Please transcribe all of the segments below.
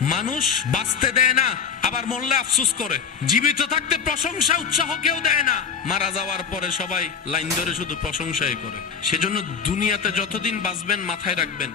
মানুষ বাঁচতে দেয় না, আবার মরলে আফসোস করে। জীবিত থাকতে প্রশংসা উৎসাহ কেউ দেয় না, মারা যাওয়ার পরে সবাই লাইন ধরে শুধু প্রশংসাই করে। সেজন্য দুনিয়াতে যতদিন বাঁচবেন মাথায় রাখবেন,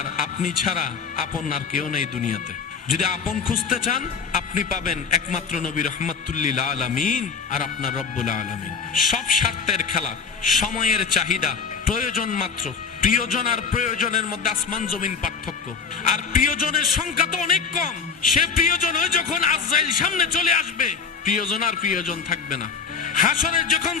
আপনি ছাড়া আপন আর কেউ নেই দুনিয়াতে। যদি আপন খুঁজতে চান, আপনি পাবেন একমাত্র নবী রহমাতুল্লিল আলামিন আর আপনার রব্বুল আলামিন। সব স্বার্থের খেলা, সময়ের চাহিদা, প্রয়োজন মাত্র। প্রিয়জন আর প্রয়োজনের মধ্যে আসমান জমিন পার্থক্য। আর প্রিয়জনের সংখ্যা তো অনেক কম। সে প্রিয়জন যখন আজরাইল সামনে চলে আসবে, প্রিয়জন আর প্রিয়জন থাকবে না। হাসরের যখন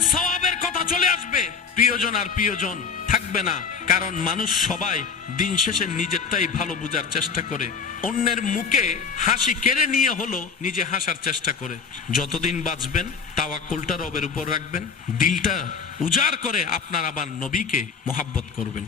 সওয়াবের কথা চলে আসবে, প্রিয়জন আর প্রিয়জন থাকবে না। কারণ মানুষ সবাই দিন শেষে নিজেরটাই ভালো বোঝার চেষ্টা করে, অন্যের মুখে হাসি কেড়ে নিয়ে হলো নিজে হাসার চেষ্টা করে। যতদিন বাঁচবেন তাওয়াক্কুলটা রবের উপর রাখবেন, দিলটা উজাড় করে আপনার আবার নবীকে মহাব্বত করবেন।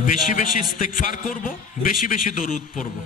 বেশি বেশি ইস্তেগফার করব, বেশি বেশি দরুদ পড়ব।